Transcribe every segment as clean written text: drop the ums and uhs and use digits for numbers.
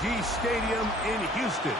NRG Stadium in Houston,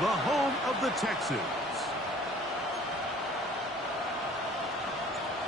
the home of the Texans.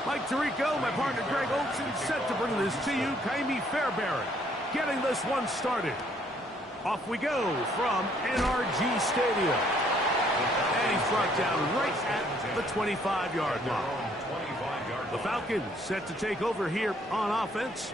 Mike Tirico, my partner Greg Olson, set to bring this to you. Kaimi Fairbairn getting this one started. Off we go from NRG Stadium. And he's brought down right at the 25-yard line. The Falcons set to take over here on offense.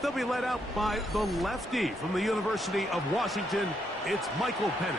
They'll be led out by the lefty from the University of Washington. It's Michael Penix.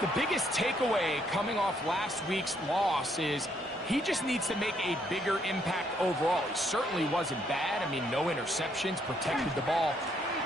The biggest takeaway coming off last week's loss is he just needs to make a bigger impact overall. He certainly wasn't bad. I mean, no interceptions, protected the ball.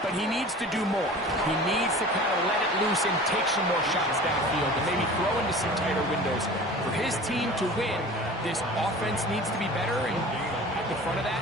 But he needs to do more. He needs to kind of let it loose and take some more shots downfield and maybe throw into some tighter windows. For his team to win, this offense needs to be better, and at the front of that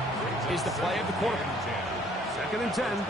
is the play of the quarterback. 2nd and 10.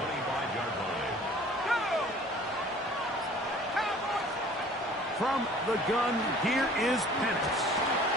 From the gun, here is Penix.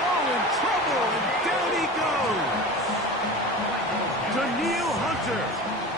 Oh, in trouble, and down he goes. Daniil Hunter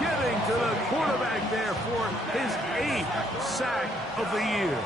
getting to the quarterback there for his 8th sack of the year.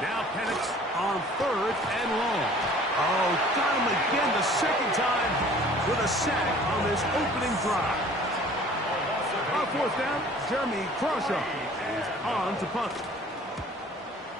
Now Penix on 3rd and long. Oh, got him again the 2nd time with a sack on this opening drive. On 4th down, Jeremy Crawshaw is on to punt.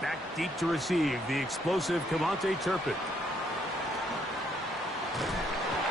Back deep to receive the explosive Cavante Turpin.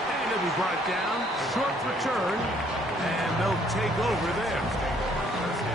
And he'll be brought down. Short return. And they'll take over there.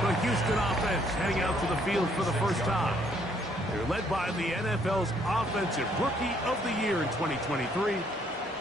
The Houston offense heading out to the field for the first time. They're led by the NFL's Offensive Rookie of the Year in 2023.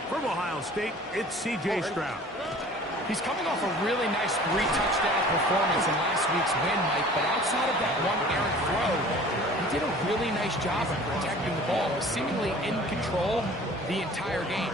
From Ohio State, it's C.J. Stroud. He's coming off a really nice 3-touchdown performance in last week's win, Mike, but outside of that one errant throw, he did a really nice job of protecting the ball. He was seemingly in control the entire game.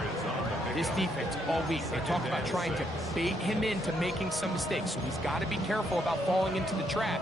This defense all week, they talked about trying to bait him into making some mistakes, so he's got to be careful about falling into the trap.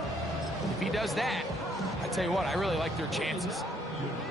If he does that, I tell you what, I really like their chances.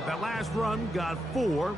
That last run got 4,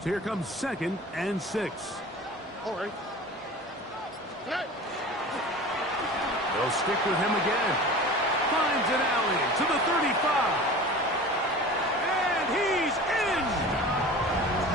so here comes 2nd and 6. All right. They'll stick with him again. Finds an alley to the 35. And he's in!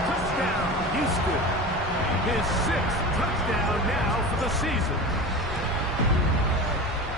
Touchdown, Houston. His 6th touchdown now for the season.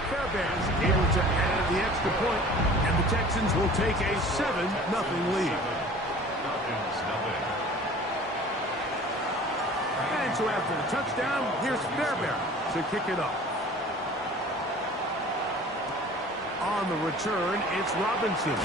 Fairbairn able to add the extra point, and the Texans will take a 7-0 lead. And so after the touchdown, here's Fairbairn to kick it off. On the return, it's Robinson.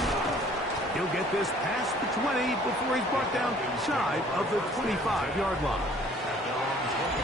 He'll get this past the 20 before he's brought down shy of the 25-yard line.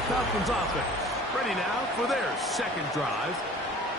Falcons offense ready now for their 2nd drive.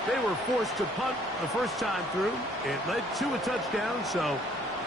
They were forced to punt the first time through. It led to a touchdown, so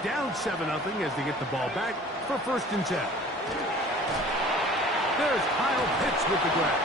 down 7-0 as they get the ball back for 1st and 10. There's Kyle Pitts with the grab.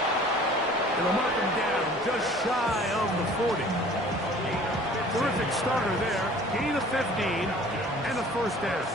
It'll mark him down just shy of the 40. Terrific starter there. Gain of 15 and a 1st down.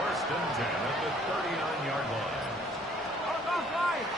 1st and 10 at the 39-yard line.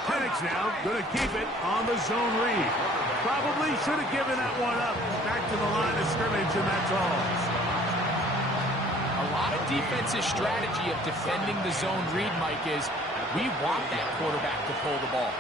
Penix now going to keep it on the zone read. Probably should have given that one up. Back to the line of scrimmage, and that's all. A lot of defense's strategy of defending the zone read, Mike, is we want that quarterback to pull the ball.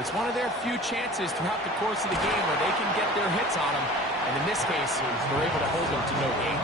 It's one of their few chances throughout the course of the game where they can get their hits on him. And in this case, they're able to hold him to no gain.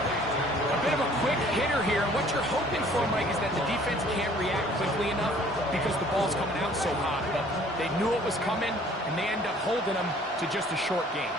A bit of a quick hitter here. What you're hoping for, Mike, is that the defense can't react quickly enough because the ball's coming out so hot. But they knew it was coming, and they end up holding him to just a short gain.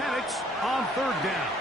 Penix on 3rd down.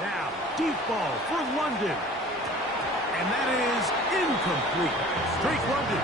Now, deep ball for London. And that is incomplete. Drake London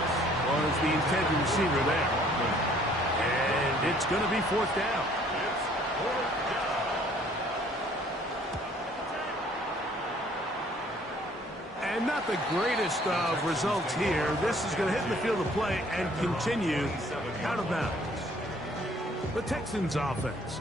was the intended receiver there. And it's going to be 4th down. It's 4th down. And not the greatest of results here. This is going to hit in the field of play and continue out of bounds. The Texans offense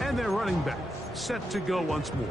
and their running back set to go once more.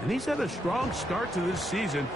And he's had a strong start to this season,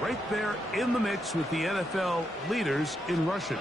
right there in the mix with the NFL leaders in rushing.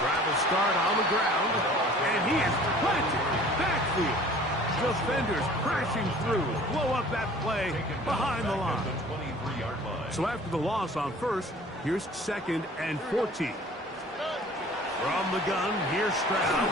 Travel start on the ground, and he is planted backfield. Defenders crashing through, blow up that play behind the line. So after the loss on first, here's 2nd and 14. From the gun, here's Stroud.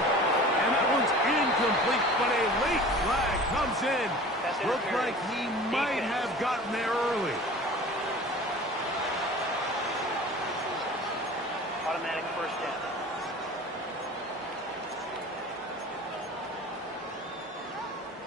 And that one's incomplete, but a late flag comes in. Looked like he might have gotten there early. Automatic first down.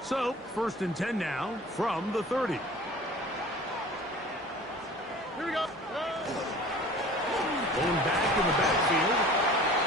So, 1st and 10 now from the 30. Here we go. Going back in the backfield.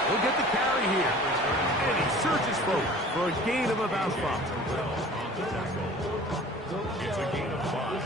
He'll get the carry here. And he surges forward for a gain of about 5. It's a gain of 5.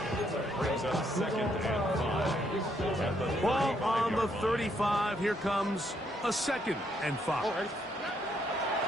Brings up 2nd and 5. Ball on the 35. Here comes a 2nd and 5.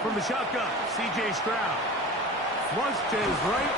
From the shotgun, C.J. Stroud. Flushed to his right.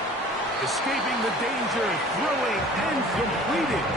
Escaping the danger. Throwing and completing.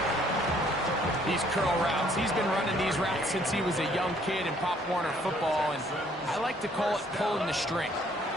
These curl routes, he's been running these routes since he was a young kid in Pop Warner football, and I like to call it pulling the string.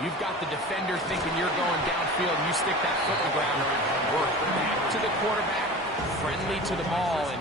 You've got the defender thinking you're going downfield, and you stick that foot in the ground, work back to the quarterback, friendly to the ball, and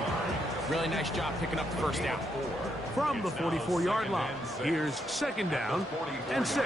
really nice job picking up the first down. From the 44-yard line, here's 2nd down and 6.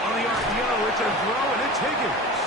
On the RPO, it's a throw, and it's Higgins.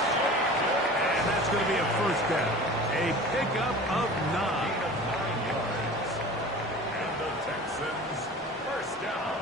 And that's going to be a first down. A pickup of 9. And the Texans first down.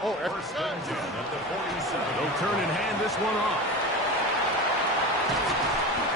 First and 10 at the 47. They'll turn and hand this one off.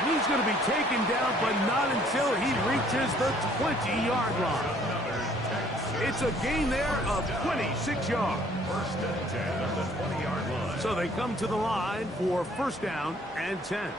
And he's going to be taken down, but not until he reaches the 20-yard line. It's a gain there of 26 yards. First and 10 at the 20-yard line. So they come to the line for 1st down and 10.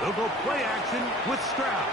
They'll go play action with Stroud.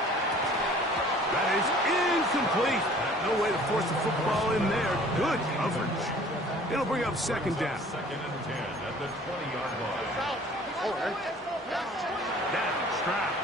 That is incomplete. No way to force the football in there. Good coverage. It'll bring up 2nd down. 2nd and 10 at the 20-yard line. Down, Stroud.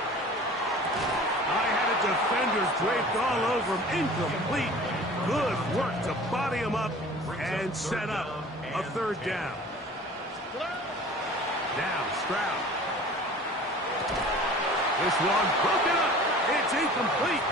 I had a defender draped all over him. Incomplete. Good work to body him up and set up a 3rd down. Down, Stroud. This one broken up. It's incomplete.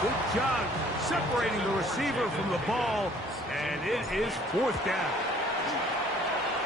Good job separating the receiver from the ball, and it is 4th down.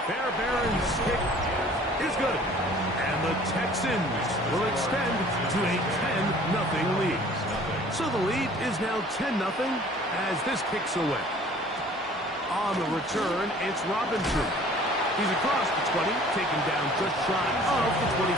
Fairbairn's kick is good, and the Texans will extend to a 10-0 lead. So the lead is now 10-0 as this kicks away. On the return, it's Robinson. He's across the 20, taken down just shy of the 25.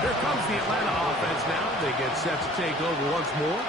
Here comes the Atlanta offense now. They get set to take over once more.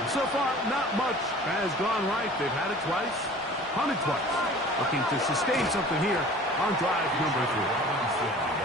And so far, not much has gone right. They've had it twice, punted twice. Looking to sustain something here on drive number 3.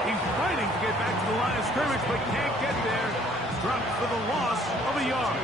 He's fighting to get back to the line of scrimmage, but can't get there. Dropped for the loss of a yard.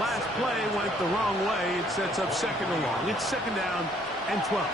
Last play went the wrong way. It sets up 2nd and long. It's 2nd down and 12.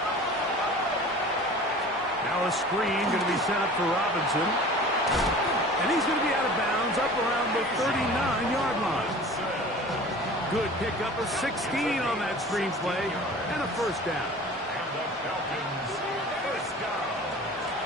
Now a screen going to be set up for Robinson. And he's going to be out of bounds up around the 39-yard line. Good pickup of 16 on that screen play and a 1st down.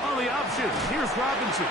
On the option, here's Robinson.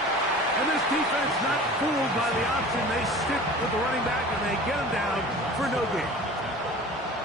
And this defense not fooled by the option. They stick with the running back and they get him down for no gain.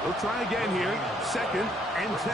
They'll try again here. 2nd and 10.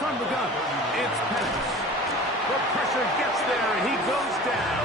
From the gun, it's Penix. The pressure gets there, and he goes down.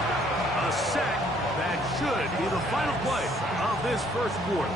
A sack that should be the final play of this 1st quarter.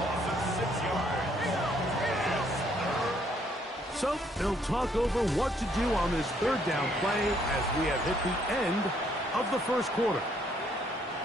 So they'll talk over what to do on this 3rd down play as we have hit the end of the 1st quarter.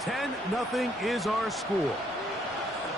10-0 is our score.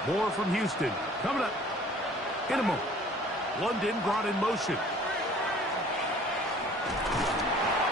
More from Houston coming up in a moment. London brought in motion.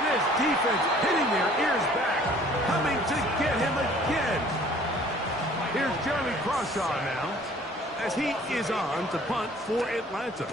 This defense hitting their ears back, coming to get him again. Here's Jeremy Crawshaw now, as he is on to punt for Atlanta.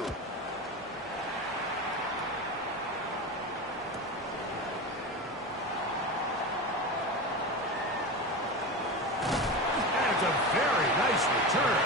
And It's a very nice return.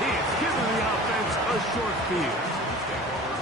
He has given the offense a short field.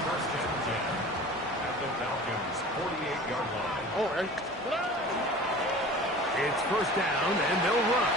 First and 10 at the Falcons' 48-yard line. Oh, right. It's first down, and they'll run.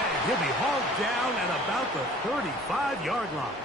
And he'll be hauled down at about the 35-yard line.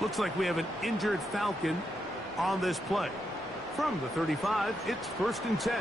Looks like we have an injured Falcon on this play. From the 35, it's first and 10.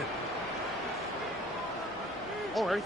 All right.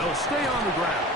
They'll stay on the ground.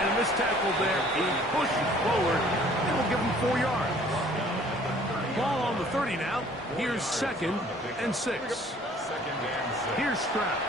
And a missed tackle there. He pushes forward. It will give him 4 yards. Ball on the 30 now. Here's second and 6. Here's Stroud.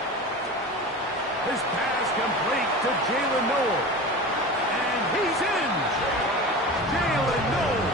His pass complete to Jalen Noel. And he's in. Jalen Noel.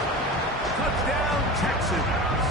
Touchdown, Texans.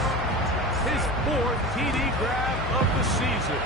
His 4th TD grab of the season.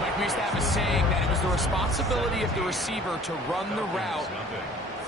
Like we used to have a saying that it was the responsibility of the receiver to run the route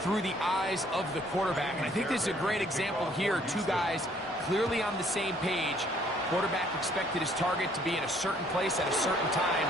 through the eyes of the quarterback. And I think this is a great example here. Two guys clearly on the same page. Quarterback expected his target to be in a certain place at a certain time.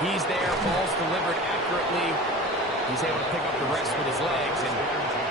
He's there, ball's delivered accurately. He's able to pick up the rest with his legs, and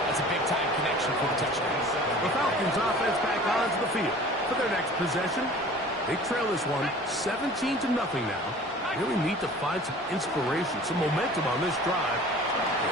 that's a big-time connection for the touchdown. The Falcons offense back onto the field for their next possession. They trail this one 17-0 now. Really need to find some inspiration, some momentum on this drive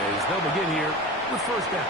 as they'll begin here with first down.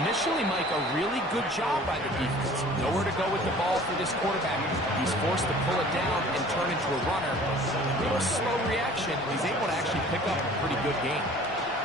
Initially, Mike, a really good job by the defense. Nowhere to go with the ball for this quarterback. He's forced to pull it down and turn into a runner. A little slow reaction. He's able to actually pick up a pretty good game.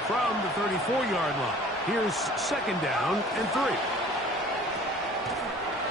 From the 34-yard line, here's second down and 3.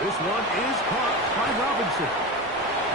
This one is caught by Robinson.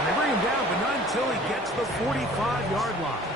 And they bring him down, but not until he gets the 45-yard line.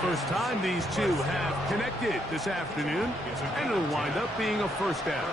First time these two have connected this afternoon, and it'll wind up being a first down.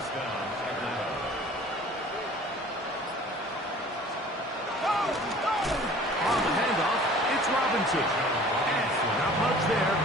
On the handoff, it's Robinson. And not much there.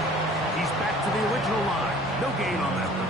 He's back to the original line. No gain on that one.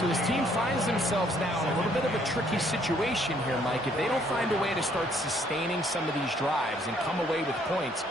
So this team finds themselves now in a little bit of a tricky situation here, Mike. If they don't find a way to start sustaining some of these drives and come away with points,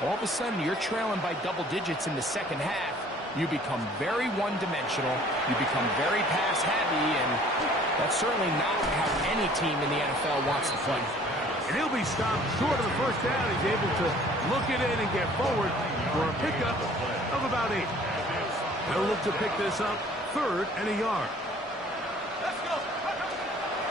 all of a sudden you're trailing by double digits in the second half. You become very one-dimensional. You become very pass-heavy, and that's certainly not how any team in the NFL wants to play. And he'll be stopped short of the first down. He's able to look it in and get forward for a pickup of about 8. They'll look to pick this up 3rd and a yard. Let's go.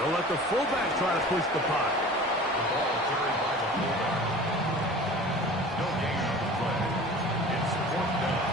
They'll let the fullback try to push the pot. The ball carried by the fullback. No gain on the play. It's 4th down.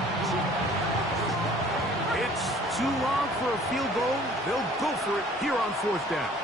It's too long for a field goal. They'll go for it here on 4th down.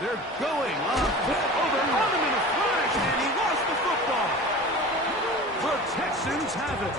They're going on. Oh, they're on him in a flash, and he lost the football. The Texans have it.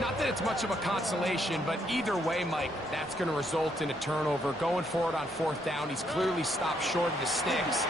Not that it's much of a consolation, but either way, Mike, that's going to result in a turnover. Going forward on 4th down, he's clearly stopped short of the sticks.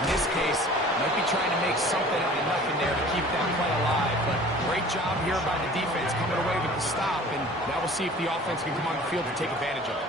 In this case, might be trying to make something out of nothing there to keep that play alive. But great job here by the defense coming away with the stop, and now we'll see if the offense can come on the field to take advantage of it.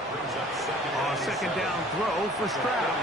Second down throw for Stroud.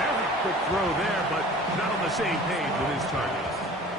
Very quick throw there, but not on the same page with his target.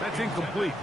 That's incomplete.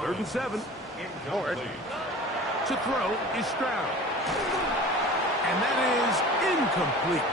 3rd and 7. To throw is Stroud. And that is incomplete.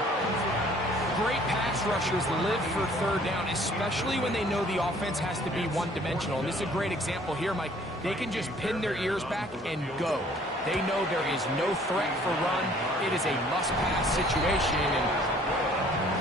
Great pass rushers live for 3rd down, especially when they know the offense has to be one-dimensional. And this is a great example here, Mike. They can just pin their ears back and go. They know there is no threat for run. It is a must-pass situation. And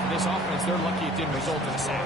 for this offense, they're lucky it didn't result in a sack.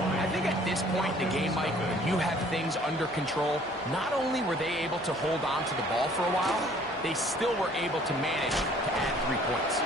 I think at this point in the game, Mike, when you have things under control, not only were they able to hold on to the ball for a while, they still were able to manage to add 3 points.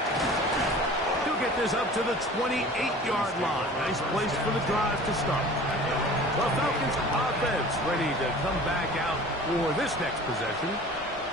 He'll get this up to the 28-yard line. Nice place for the drive to start. The Falcons offense ready to come back out for this next possession.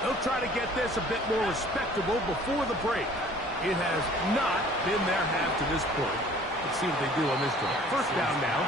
They'll try to get this a bit more respectable before the break. It has not been their half to this point. Let's see what they do on this drive. First down now.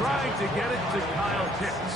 Trying to get it to Kyle Pitts.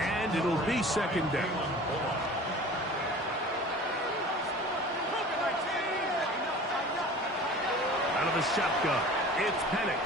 And it'll be second down. Out of the shotgun. It's Penix.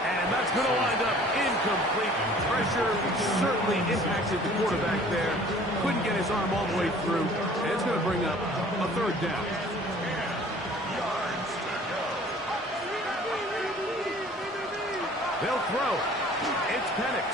And that's going to wind up incomplete. Pressure certainly impacted the quarterback there. Couldn't get his arm all the way through. And it's going to bring up a third down. They'll throw. It's Penix.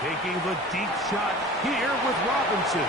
Taking the deep shot here with Robinson.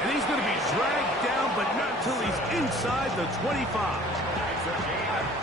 And he's going to be dragged down, but not until he's inside the 25.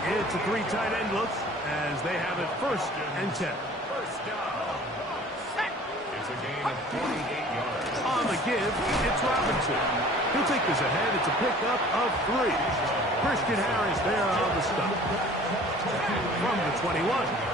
It's a three tight end look as they have it 1st and 10. First down. It's a gain of 28 yards. On the give, it's Robinson. He'll take this ahead. It's a pickup of 3. Christian Harris there on the stop. From the 21,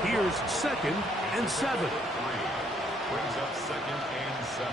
here's 2nd and 7. Brings up 2nd and 7.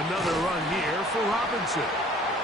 Another run here for Robinson.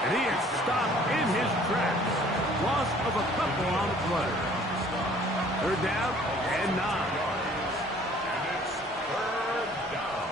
And he is stopped in his tracks. Loss of a couple on the play. 3rd down and 9. And it's 3rd down.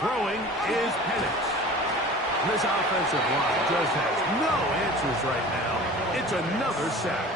Throwing is Penix. This offensive line just has no answers right now. It's another sack.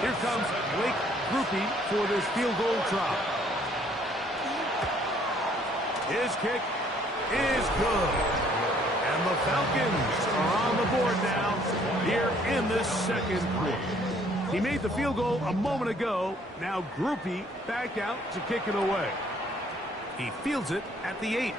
Here comes Blake Grupe for this field goal try. His kick is good. And the Falcons are on the board now here in this 2nd quarter. He made the field goal a moment ago. Now Grupe back out to kick it away. He fields it at the 8.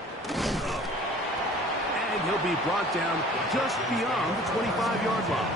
And he'll be brought down just beyond the 25-yard line.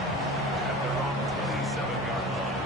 And they're on the 27-yard line.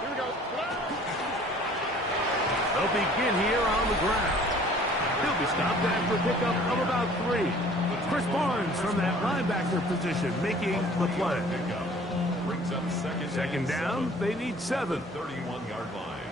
Here we go. They'll begin here on the ground. He'll be stopped after a pickup of about 3. Chris Barnes from that linebacker position making the play. Brings up 2nd down, they need 7. 31-yard line.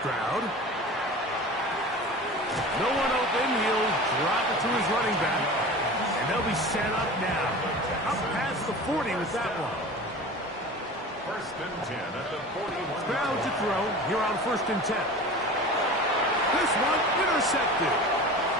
Stroud. No one open. He'll drop it to his running back. And they'll be set up now. Up past the 40 with that one. 1st and 10 at the 41. Stroud to throw here on 1st and 10. This one intercepted.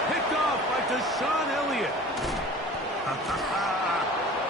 Picked off by Deshaun Elliott.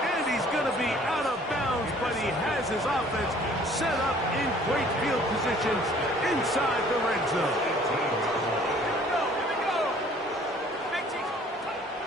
And he's going to be out of bounds, but he has his offense set up in great field positions inside the red zone.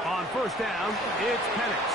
On 1st down, it's Penix.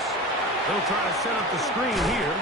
They'll try to set up the screen here.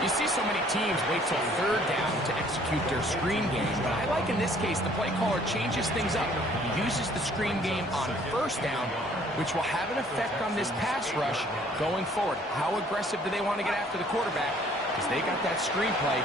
You see so many teams wait till 3rd down to execute their screen game, but I like in this case the play caller changes things up. He uses the screen game on 1st down, which will have an effect on this pass rush going forward. How aggressive do they want to get after the quarterback? Because they got that screen play.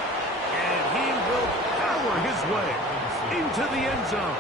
And he will power his way into the end zone.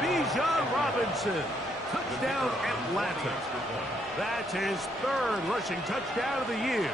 Bijan Robinson. Touchdown Atlanta. That's his 3rd rushing touchdown of the year.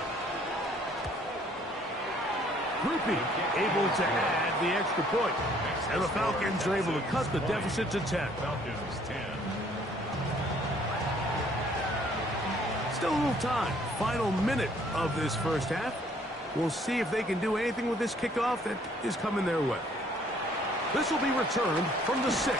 Grupe able to add the extra point. And the Falcons are able to cut the deficit to 10. Falcons 10. Still a little time. Final minute of this 1st half. We'll see if they can do anything with this kickoff that is coming their way. This will be returned from the 6.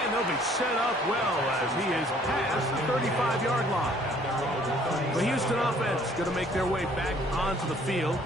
And they'll be set up well as he is past the 35-yard line. The Houston offense going to make their way back onto the field.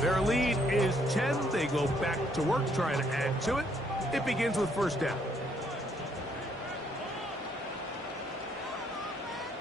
Their lead is 10. They go back to work trying to add to it. It begins with 1st down.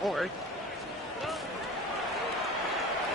All right.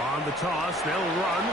On the toss, they'll run.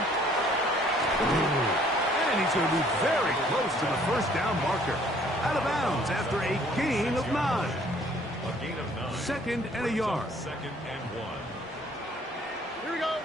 And he's going to be very close to the 1st down marker. Out of bounds after a gain of 9. A gain of 9. 2nd and a yard. 2nd and 1. Here we go.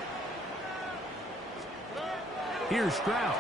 Here's Stroud.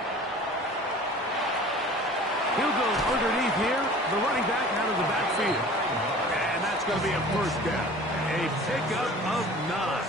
He'll go underneath here. The running back out of the backfield. And that's going to be a 1st down. A pickup of 9.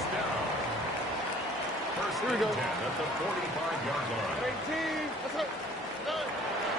Here we go. At the 45-yard line. 18. That's it.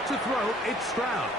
To throw, it's Stroud.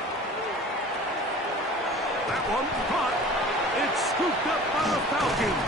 That one caught. It's scooped up by the Falcons.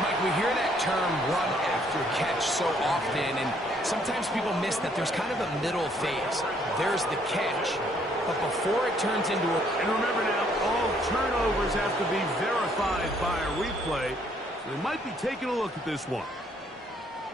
Mike, we hear that term run after catch so often, and sometimes people miss that there's kind of a middle phase. There's the catch, but before it turns into a... And remember now, all turnovers have to be verified by a replay. So they might be taking a look at this one.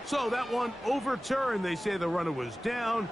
So that one overturned. They say the runner was down,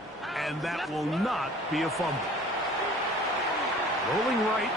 and that will not be a fumble. Rolling right,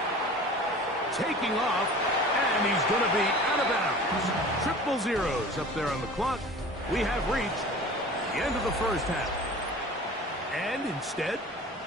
taking off, and he's going to be out of bounds. Triple zeros up there on the clock. We have reached the end of the first half. And instead,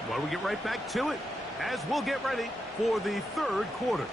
why don't we get right back to it as we'll get ready for the third quarter.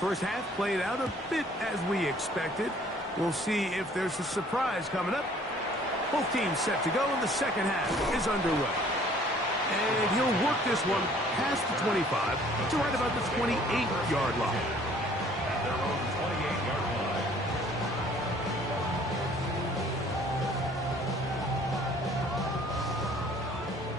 First half played out a bit as we expected. We'll see if there's a surprise coming up. Both teams set to go, and the second half is underway. And he'll work this one past the 25 to right about the 28-yard line. At their own 28-yard line.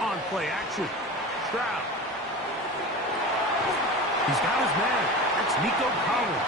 On play action, Stroud. He's got his man. That's Nico Collins.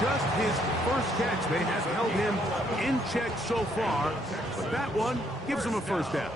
Just his first catch. They have held him in check so far, but that one gives him a first down.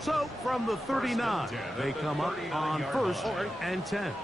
So from the 39, they come up on 1st and 10. Now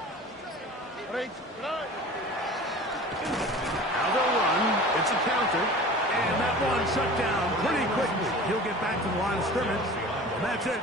they'll run. It's a counter, and that one shut down pretty quickly. He'll get back to the line of scrimmage, and that's it.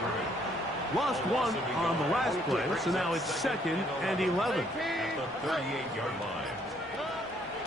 Lost one on the last play, so now it's 2nd and 11. At the 38-yard line.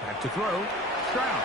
Back to throw. Stroud.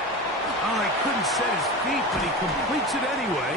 Oh, he couldn't set his feet, but he completes it anyway.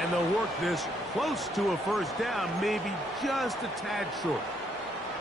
And they'll work this close to a first down, maybe just a tad short.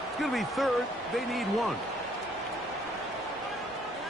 It's going to be 3rd. They need 1.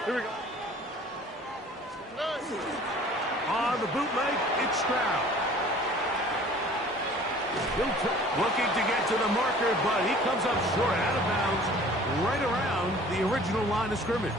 Here we go. On the bootleg, it's Stroud. Looking to get to the marker, but he comes up short, out of bounds, right around the original line of scrimmage.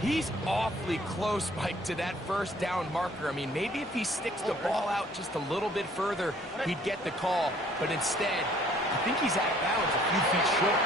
He's awfully close, Mike, to that first down marker. I mean, maybe if he sticks the ball out just a little bit further, he'd get the call. But instead, I think he's out of bounds a few feet short.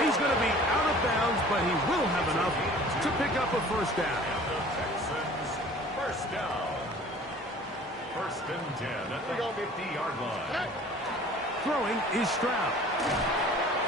He's going to be out of bounds, but he will have enough to pick up a first down. And the Texans, first down. 1st and 10 at the 50-yard line. Throwing is Stroud.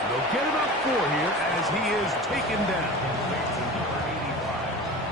They'll get about 4 here as he is taken down.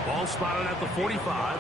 Ball spotted at the 45.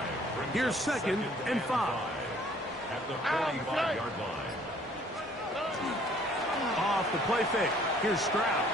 Here's 2nd and 5. At the 45-yard line. Off the play fake. Here's Stroud.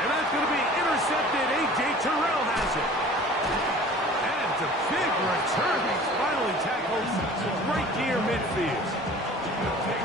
And that's going to be intercepted. A.J. Terrell has it. And it's a big return. He's finally tackled right near midfield.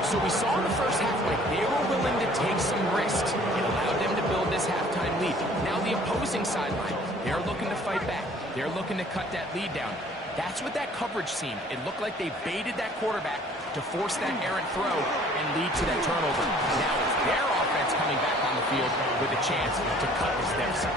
So we saw in the first half, Mike, they were willing to take some risks. It allowed them to build this halftime lead. Now the opposing sideline, they're looking to fight back. They're looking to cut that lead down. That's what that coverage seemed. It looked like they baited that quarterback to force that errant throw and lead to that turnover. Now it's their offense coming back on the field with a chance to cut this deficit.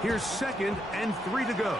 Here's 2nd and 3 to go.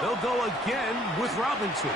They'll go again with Robinson.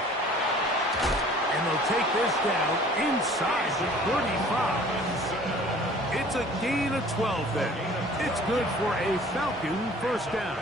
And they'll take this down inside the 35. It's a gain of 12 there. It's good for a Falcon first down.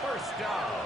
First down.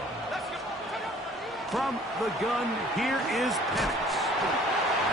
From the gun, here is Penix.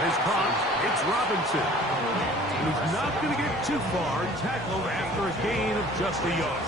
His caught, it's Robinson. And he's not going to get too far, tackled after a gain of just a yard.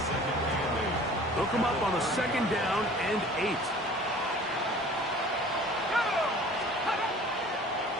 They'll come up on a 2nd down and 8.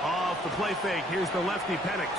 Off the play fake, here's the lefty Penix.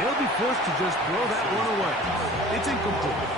They'll be forced to just throw that one away. It's incomplete.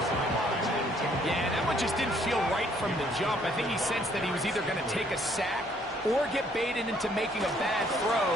Yeah, that one just didn't feel right from the jump. I think he sensed that he was either going to take a sack or get baited into making a bad throw.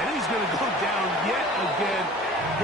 And he's going to go down yet again.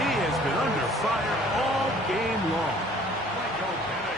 He has been under fire all game long.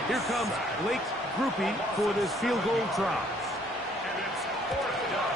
Here comes Blake Grupe for this field goal try. And it's 4th down.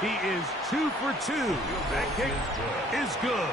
He is 2 for 2. That kick is good.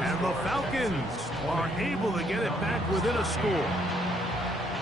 And the Falcons are able to get it back within a score.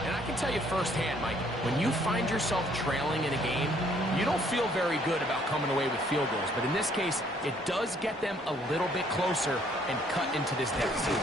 And I can tell you firsthand, Mike, when you find yourself trailing in a game, you don't feel very good about coming away with field goals. But in this case, it does get them a little bit closer and cut into this deficit.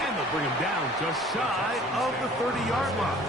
And they'll bring him down just shy of the 30-yard line.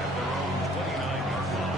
At their own 29-yard line.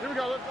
Here we go, let's go.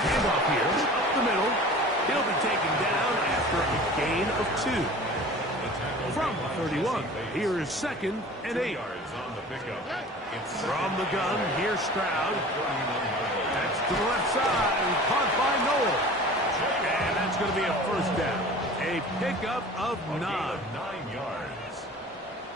Handoff here, up the middle. He'll be taken down after a gain of 2. From 31, here is 2nd and 8. Yards on the pickup. It's From the gun, here's Stroud. That's to the left side, caught by Noel. And that's going to be a first down. A pickup of 9. 9 yards.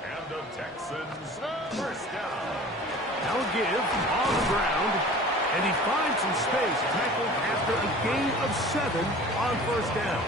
And the Texans first down. Now a give on the ground, and he finds some space, tackled after a gain of 7 on first down.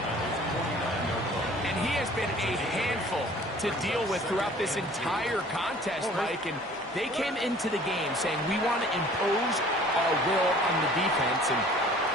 And he has been a handful to deal with throughout this entire contest, Mike. And they came into the game saying, we want to impose our will on the defense, and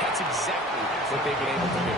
that's exactly what they've been able to do.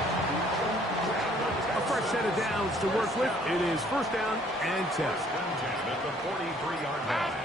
A fresh set of downs to work with. It is first down and 10. At the 43-yard line.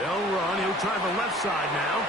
They'll run. He'll try the left side now.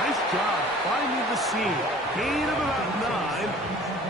Nice job finding the seam. Gain of about 9.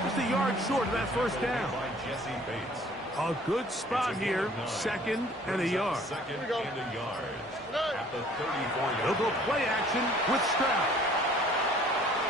Just a yard short of that first down. By Jesse Bates. A good spot here. 2nd and a yard. 2nd and a yard. At the 34-yard. They'll go play action with Stroud.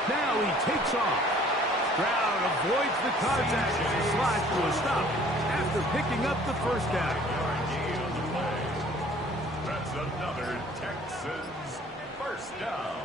Now he takes off. Stroud avoids the contact as he slides to a stop after picking up the first down. That's another Texans first down.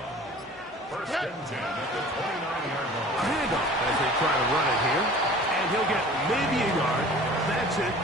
First and 10 at the 29-yard A line. handoff as they try to run it here. And he'll get maybe a yard. That's it.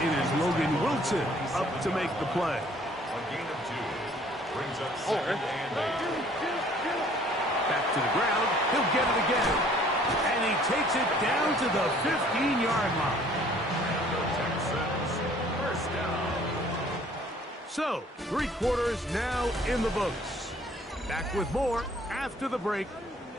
It is Logan Wilson up to make the play. A gain of 2. Brings up 2nd and 8. Back to the ground. He'll get it again. And he takes it down to the 15-yard line. And the Texans first down. So, 3 quarters now in the books. Back with more after the break.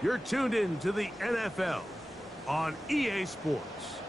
You're tuned in to the NFL on EA Sports.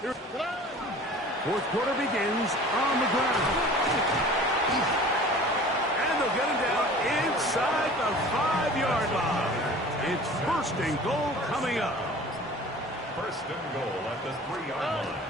Fourth quarter begins on the ground. And they'll get him down inside the 5-yard line. It's first and goal coming up. First and goal at the 3-yard line.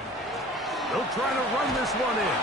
They'll try to run this one in.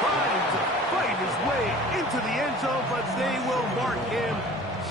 Trying to fight his way into the end zone, but they will mark him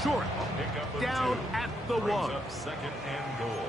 short. Pick up a Down 2. at the Brings 1. up 2nd and goal.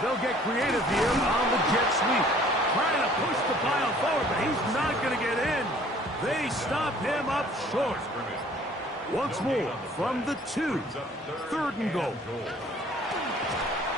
They'll get creative here on the jet sweep. Trying to push the pile forward, but he's not going to get in. They stop him up short. Once more from the 2. Third and goal.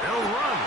They'll run.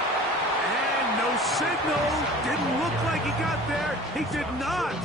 And no signal. Didn't look like he got there. He did not.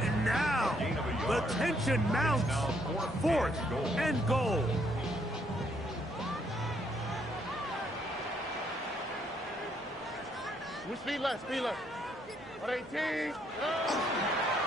And now the tension mounts. 4th and goal. Speed left, speed left. 118.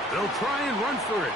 They'll try and run for it.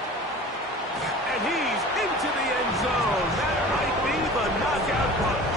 And he's into the end zone. That might be the knockout punch.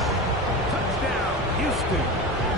Touchdown, Houston.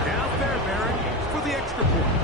Now Fairbairn for the extra point.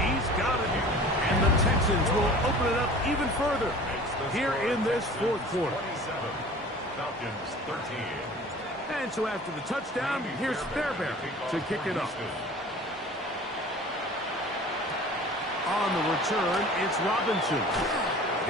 He's got it. And the Texans will open it up even further here in this fourth quarter. 27. Falcons 13. And so after the touchdown, here's Fairbairn to kick it off. On the return, it's Robinson.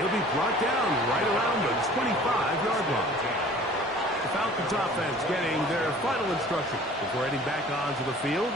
He'll be brought down right around the 25-yard line. The Falcons offense getting their final instruction before heading back onto the field.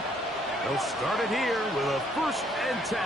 They'll start it here with a 1st and 10.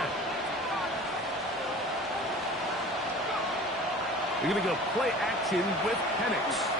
They're going to go play action with Penix.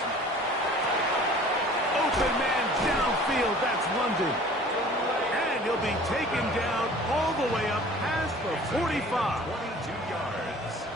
Open man downfield, that's London. And And he'll be taken down all the way up past the 45. 22 yards.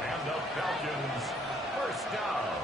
And the Falcons, first down.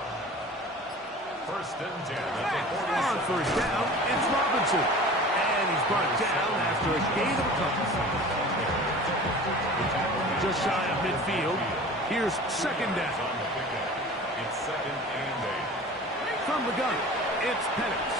First and 10 at the 40. On first down, it's Robinson. And he's brought down after a gain of a couple. Just shy of midfield. Here's second down. It's second and 8. From the gun, it's Penix.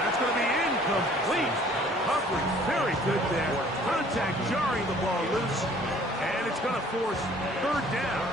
That's going to be incomplete. Coverage very good there. Contact jarring the ball loose. And it's going to force third down.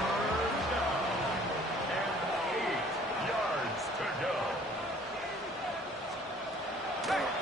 And 8 yards to go.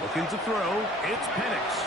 Looking to throw, it's Penix.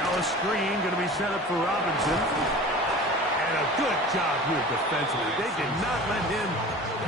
Now a screen going to be set up for Robinson. And a good job here defensively. They did not let him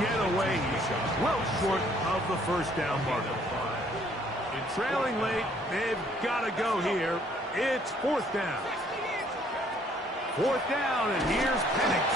get away. He's well short of the first down marker. Trailing late, they've got to go here. It's fourth down. Fourth down, and here's Penix.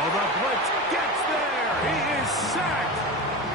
Oh, the blitz gets there. He is sacked,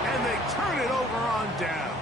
and they turn it over on downs.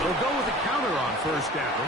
They'll go with a counter on first down,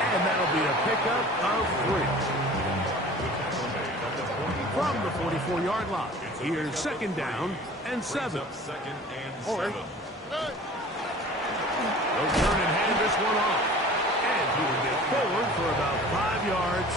and that'll be a pickup of 3. From the 44-yard line, here's second down and 7. Second and 7. They'll turn and hand this one off. And he will get forward for about 5 yards.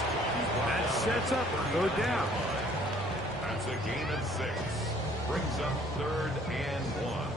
That sets up third down. That's a gain of 6. Brings up third and 1.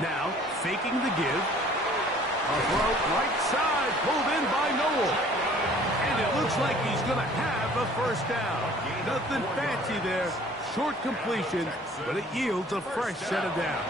Now, faking the give. A throw right side, pulled in by Noel. And it looks like he's going to have a first down. Nothing fancy there. Short completion, but it yields a fresh set of downs.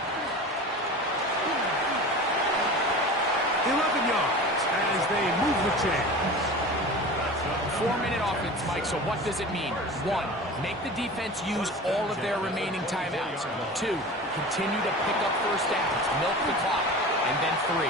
11 yards as they move the chains. 4-minute offense, Mike, so what does it mean? 1, make the defense use all of their remaining timeouts. 2, continue to pick up first downs, milk the clock. And then 3,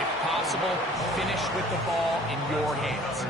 if possible, finish with the ball in your hands.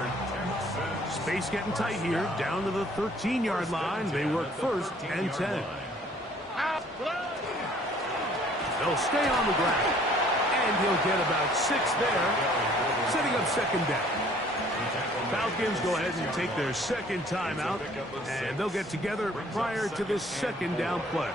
Space getting tight here, down to the 13-yard line. They work first and 10. They'll stay on the ground. And he'll get about 6 there, setting up second down. Falcons go ahead and take their second timeout, and they'll get together prior to this second down play.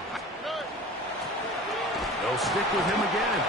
They'll stick with him again.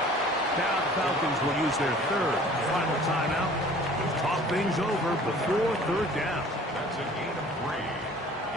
Now the Falcons will use their third final timeout to talk things over before third down. That's a gain of 3.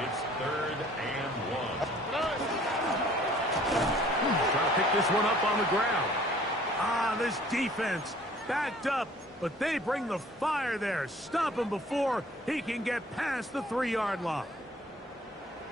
It's third and 1. Trying to pick this one up on the ground. This defense backed up, but they bring the fire there. Stop him before he can get past the 3-yard line.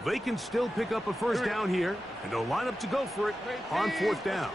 They can still pick up a first down here, and they'll line up to go for it on fourth down.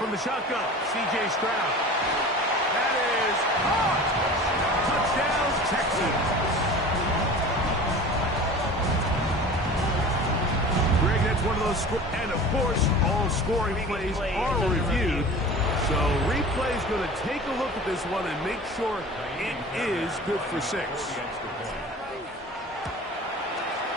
From the shotgun, C.J. Stroud. That is caught. Touchdown, Texans. Greg, that's one of those and of course, all scoring plays are reviewed. So replay's going to take a look at this one and make sure it is good for 6.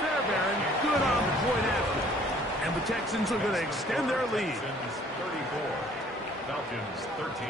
Fairbairn, good on the point after. And the Texans are going to extend their lead. 34, Falcons 13.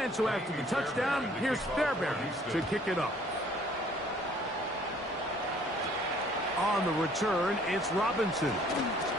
And so after the touchdown, here's Fairbairn to kick it up. On the return, it's Robinson.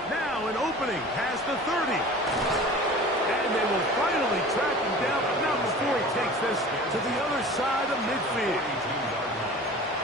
Now an opening past the 30. And they will finally track him down, but not before he takes this to the other side of midfield.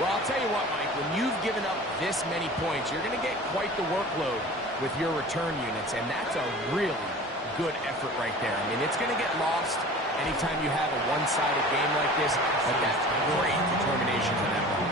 Well, I'll tell you what, Mike, when you've given up this many points, you're going to get quite the workload with your return units, and that's a really good effort right there. I mean, it's going to get lost anytime you have a one-sided game like this, but that's great determination from that one.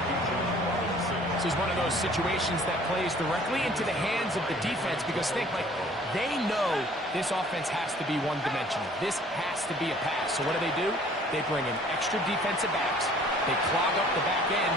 This is one of those situations that plays directly into the hands of the defense because think, like, they know this offense has to be one-dimensional. This has to be a pass. So what do? They bring in extra defensive backs. They clog up the back end.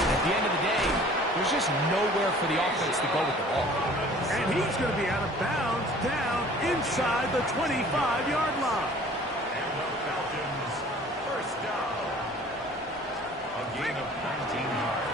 And at the end of the day, there's just nowhere for the offense to go with the ball. And he's going to be out of bounds down inside the 25-yard line. And the Falcons, first down. A yards.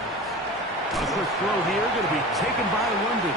A quick throw here, going to be taken by London.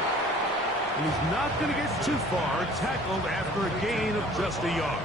And he's not going to get too far, tackled after a gain of just a yard.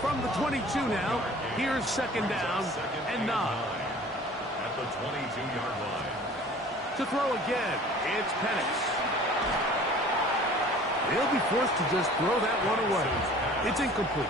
From the 22 now, here's second down and 9. At the 22-yard line. To throw again, it's Penix. He'll be forced to just throw that one away. It's incomplete.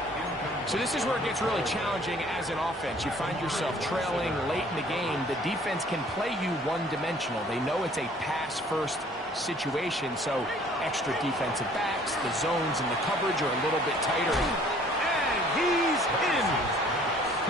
So this is where it gets really challenging as an offense. You find yourself trailing late in the game. The defense can play you one-dimensional. They know it's a pass-first situation, so extra defensive backs, the zones and the coverage are a little bit tighter. And he's in.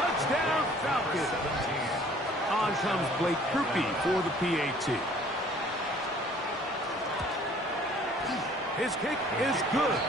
Touchdown, Falcons. On comes Blake Krupe for the PAT. His kick is good.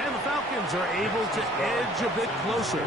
And the Falcons are able to edge a bit closer.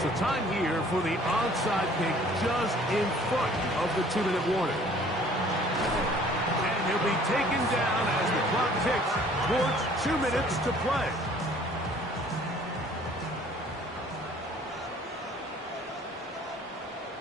So time here for the onside kick just in front of the 2-minute warning. And he'll be taken down as the clock ticks towards 2 minutes to play.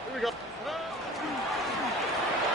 Here we go.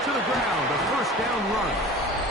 To the ground, a first down run.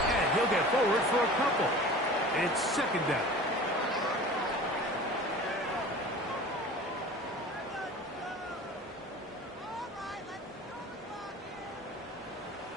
And he'll get forward for a couple. It's second down.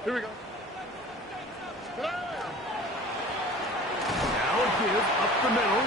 Here we go. Now a give up the middle.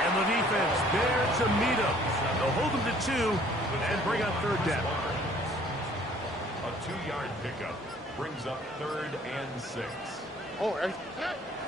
And the defense there to meet him. They'll hold him to 2 and bring up third down. A 2-yard pickup brings up 3rd and 6. Oh,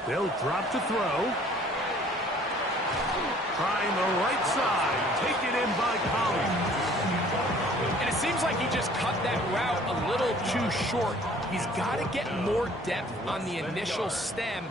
They'll drop to throw. Trying the right side. Taken in by Collins. And it seems like he just cut that route a little too short. He's got to get more depth on the initial stem,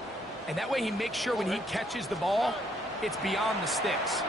and that way he makes sure when he catches the ball, it's beyond the sticks.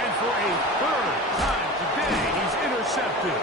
And for a third time today, he's intercepted.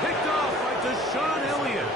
Picked off by Deshaun Elliott.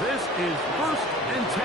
This is 1st and 10.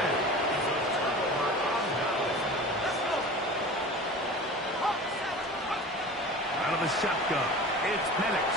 Out of the shotgun, it's Penix.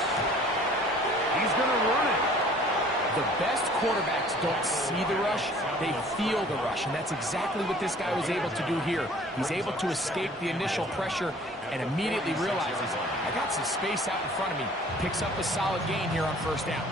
He's going to run it. The best quarterbacks don't see the rush, they feel the rush, and that's exactly what this guy was able to do here. He's able to escape the initial pressure and immediately realizes, I got some space out in front of me. Picks up a solid gain here on first down.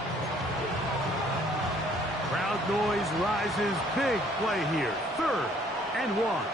Crowd noise rises. Big play here. 3rd and 1.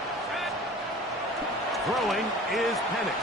Throwing is Penix.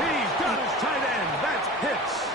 He's got his tight end. That's Pitts.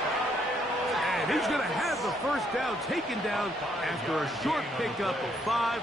And he's going to have the first down taken down after a short pickup of 5,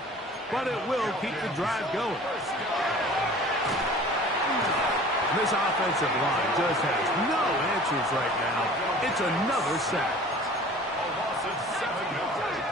but it will keep the drive going. This offensive line just has no answers right now. It's another sack. A loss of 7 yards.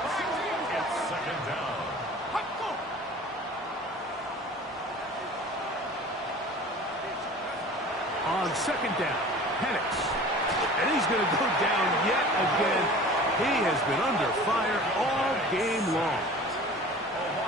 It's second down. On second down, Penix. And he's going to go down yet again. He has been under fire all game long.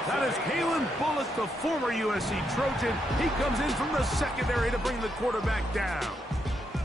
That is Kalen Bullock, the former USC Trojan. He comes in from the secondary to bring the quarterback down.